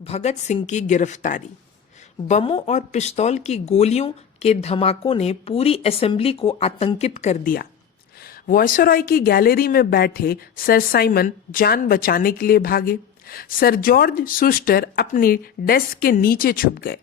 भगत सिंह की गिरफ्तारी। बमों और पिस्तौल की गोलियों के धमाकों ने पूरी असेंबली को आतंकित कर दिया। वॉयसरॉय की गैलरी में बैठे सर साइमन जान बचाने के लिए भागे। सर जॉर्ज सुस्टर अपनी डेस्क के नीचे छुप गए।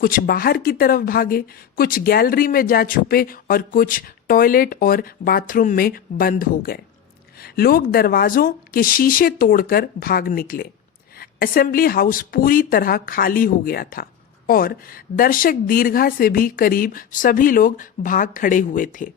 कुछ बाहर की तरफ भागे, कुछ गैलरी में जा छुपे और कुछ टॉयलेट और बाथरूम में बंद हो गए। लोग दरवाजों के शीशे तोड़कर भाग निकले। असेंबली हाउस पूरी तरह खाली हो गया था और दर्शक दीर्घा से भी करीब सभी लोग भाग खड़े हुए थे।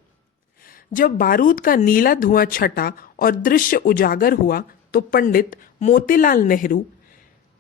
जब बारूद का नीला धुआं छटा और दृश्य उजागर हुआ तो पंडित मोतीलाल नेहरू,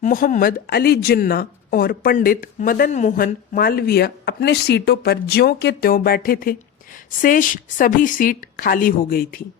मोहम्मद अली जिन्ना और पंडित मदन मोहन मालवीय अपने सीटों पर ज्यों के त्यों बैठे थे। शेष सभी सीट खाली हो गई थी।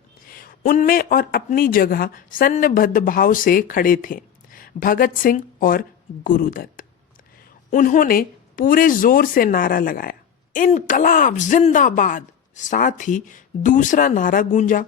उनमें और अपनी जगह सन्नबद्ध भाव से खड़े थे भगत सिंह और गुरुदत्त। उन्होंने पूरे जोर से नारा लगाया, इनकलाब जिंदाबाद। साथ ही दूसरा नारा गूंजा,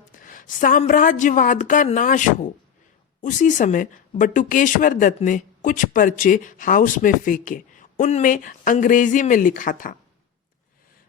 साम्राज्यवाद का नाश हो। उसी समय बटुकेश्वर दत्त ने कुछ पर्चे हाउस में फेंके। उनमें अंग्रेजी में लिखा था,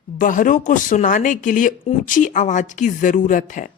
बहरों को सुनाने के लिए ऊंची आवाज की जरूरत है।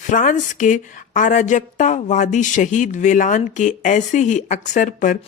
फ्रांस के अराजकतावादी शहीद वेलान के ऐसे ही अक्सर पर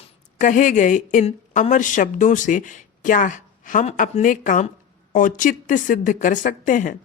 कहे गए इन अमर शब्दों से क्या हम अपने काम औचित्य सिद्ध कर सकते हैं?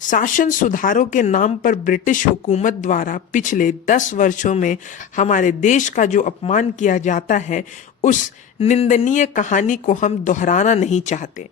शासन सुधारों के नाम पर ब्रिटिश हुकूमत द्वारा पिछले 10 वर्षों में हमारे देश का जो अपमान किया जाता है, उस निंदनीय कहानी को हम दोहराना नहीं चाहते।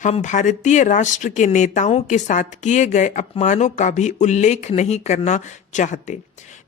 हम भारतीय राष्ट्र के नेताओं के साथ किए गए अपमानों का भी उल्लेख नहीं करना चाहते,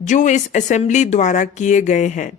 जो इस असेंबली द्वारा किए गए हैं,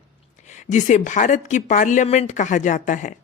जिसे भारत की पार्लियामेंट कहा जाता है।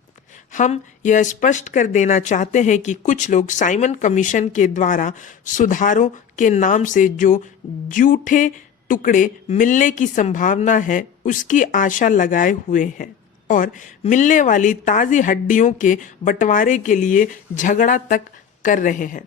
हम यह स्पष्ट कर देना चाहते हैं कि कुछ लोग साइमन कमीशन के द्वारा सुधारों के नाम से जो झूठे टुकड़े मिलने की संभावना है, उसकी आशा लगाए हुए हैं और मिलने वाली ताज़ी हड्डियों के बंटवारे के लिए झगड़ा तक कर रहे हैं।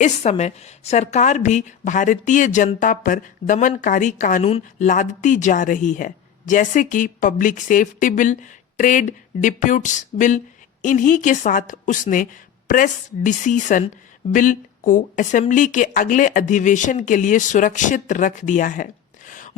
इस समय सरकार भी भारतीय जनता पर दमनकारी कानून लादती जा रही है, जैसे कि public safety bill, trade disputes bill. इन्हीं के साथ उसने प्रेस डिसीशन बिल को असेंबली के अगले अधिवेशन के लिए सुरक्षित रख दिया है।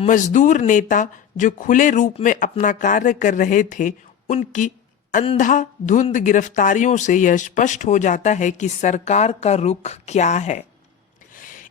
मजदूर नेता जो खुले रूप में अपना कार्य कर रहे थे, उनकी अंधाधुंध गिरफ्तारियों से यह स्पष्ट हो जाता है कि सरकार का रुख क्या है।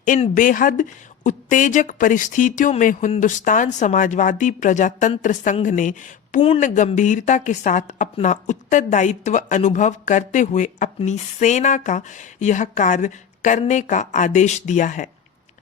इन बेहद उत्तेजक परिस्थितियों में हिंदुस्तान समाजवादी प्रजातंत्र संघ ने पूर्ण गंभीरता के साथ अपना उत्तरदायित्व अनुभव करते हुए अपनी सेना का यह कार्य करने का आदेश दिया है,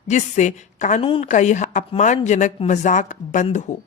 जिससे कानून का यह अपमानजनक मजाक बंद हो।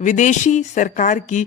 विदेशी सरकार की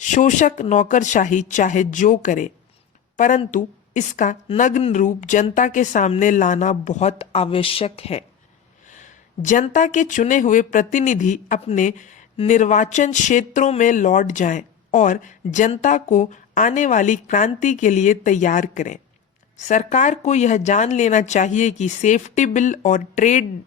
शोषक नौकरशाही चाहे जो करे, परंतु इसका नग्न रूप जनता के सामने लाना बहुत आवश्यक है। जनता के चुने हुए प्रतिनिधि अपने निर्वाचन क्षेत्रों में लौट जाएं और जनता को आने वाली क्रांति के लिए तैयार करें। सरकार को यह जान लेना चाहिए कि सेफ्टी बिल और ट्रेड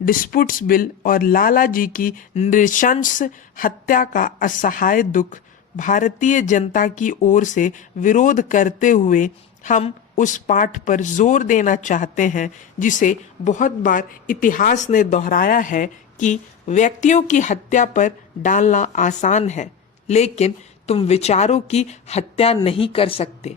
डिस्प्यूट्स बिल और लाला जी की नृशंस हत्या का असहाय दुख भारतीय जनता की ओर से विरोध करते हुए हम उस पाठ पर जोर देना चाहते हैं, जिसे बहुत बार इतिहास ने दोहराया है कि व्यक्तियों की हत्या पर डालना आसान है, लेकिन तुम विचारों की हत्या नहीं कर सकते।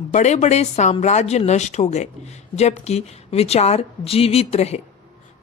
बड़े बड़े साम्राज्य नष्ट हो गए, जबकि विचार जीवित रहे।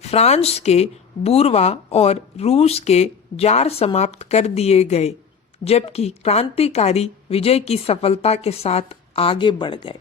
फ्रांस के बूरवा और रूस के जार समाप्त कर दिए गए, जबकि क्रांतिकारी विजय की सफलता के साथ आगे बढ़ गए।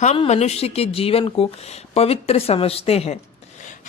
हम मनुष्य के जीवन को पवित्र समझते हैं।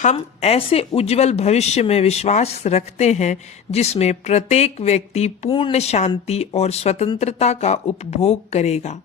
हम ऐसे उज्जवल भविष्य में विश्वास रखते हैं जिसमें प्रत्येक व्यक्ति पूर्ण शांति और स्वतंत्रता का उपभोग करेगा।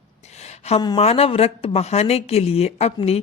हम मानव रक्त बहाने के लिए अपनी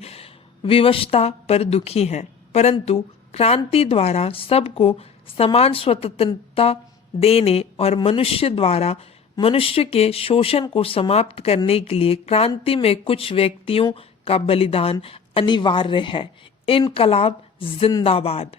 विवशता पर दुखी हैं, परंतु क्रांति द्वारा सबको समान स्वतंत्रता देने और मनुष्य द्वारा मनुष्य के शोषण को समाप्त करने के लिए क्रांति में कुछ व्यक्तियों का बलिदान अनिवार्य है। इनकलाब जिंदाबाद।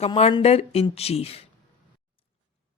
Commander in chief.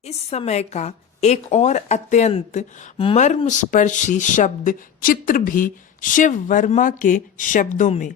इस समय का एक और अत्यंत मर्मस्पर्शी शब्द चित्र भी शिव वर्मा के शब्दों में।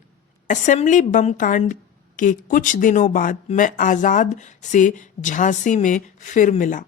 असेंबली बम कांड के कुछ दिनों बाद मैं आज़ाद से झांसी में फिर मिला।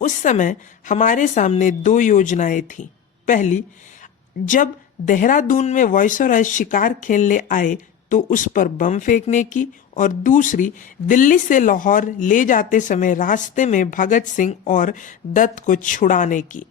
उस समय हमारे सामने 2 योजनाएं थीं। पहली, जब देहरादून में वायसराय शिकार खेलने आए तो उस पर बम फेंकने की, और दूसरी, दिल्ली से लाहौर ले जाते समय रास्ते में भगत सिंह और दत्त को छुड़ाने की।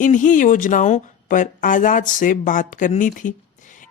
इन्हीं योजनाओं पर आज़ाद से बात करनी थी।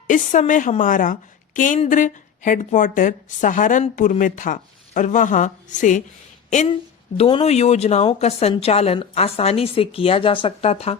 इस समय हमारा केंद्र हेडक्वार्टर सहारनपुर में था और वहां से इन दोनों योजनाओं का संचालन आसानी से किया जा सकता था।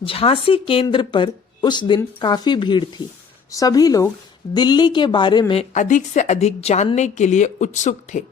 झांसी केंद्र पर उस दिन काफी भीड़ थी। सभी लोग दिल्ली के बारे में अधिक से अधिक जानने के लिए उत्सुक थे।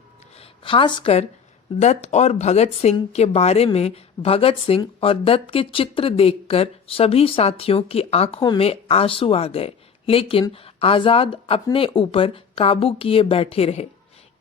खासकर दत्त और भगत सिंह के बारे में भगत सिंह और दत्त के चित्र देखकर सभी साथियों की आंखों में आंसू आ गए, लेकिन आज़ाद अपने ऊपर काबू किए बैठे रहे।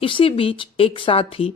इसी बीच एक साथी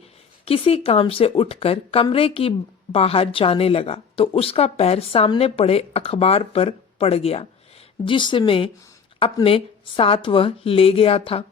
किसी काम से उठकर कमरे की बाहर जाने लगा तो उसका पैर सामने पड़े अखबार पर पड़ गया, जिसमें अपने साथ वह ले गया था।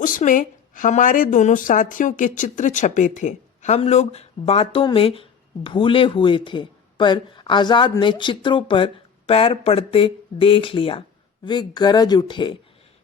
उसमें हमारे दोनों साथियों के चित्र छपे थे। हम लोग बातों में भूले हुए थे, पर आज़ाद ने चित्रों पर पैर पड़ते देख लिया। वे गरज उठे।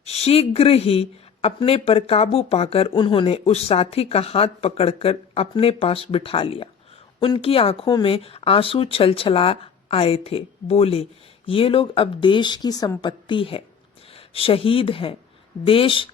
शीघ्र ही अपने पर काबू पाकर उन्होंने उस साथी का हाथ पकड़कर अपने पास बिठा लिया। उनकी आंखों में आंसू छलछला आए थे। बोले, ये लोग अब देश की संपत्ति है, शहीद हैं, देश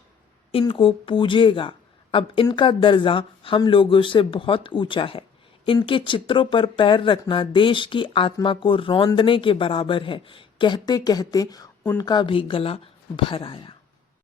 इनको पूजेगा। अब इनका दर्जा हम लोगों से बहुत ऊंचा है। इनके चित्रों पर पैर रखना देश की आत्मा को रौंदने के बराबर है। कहते कहते उनका भी गला भर आया।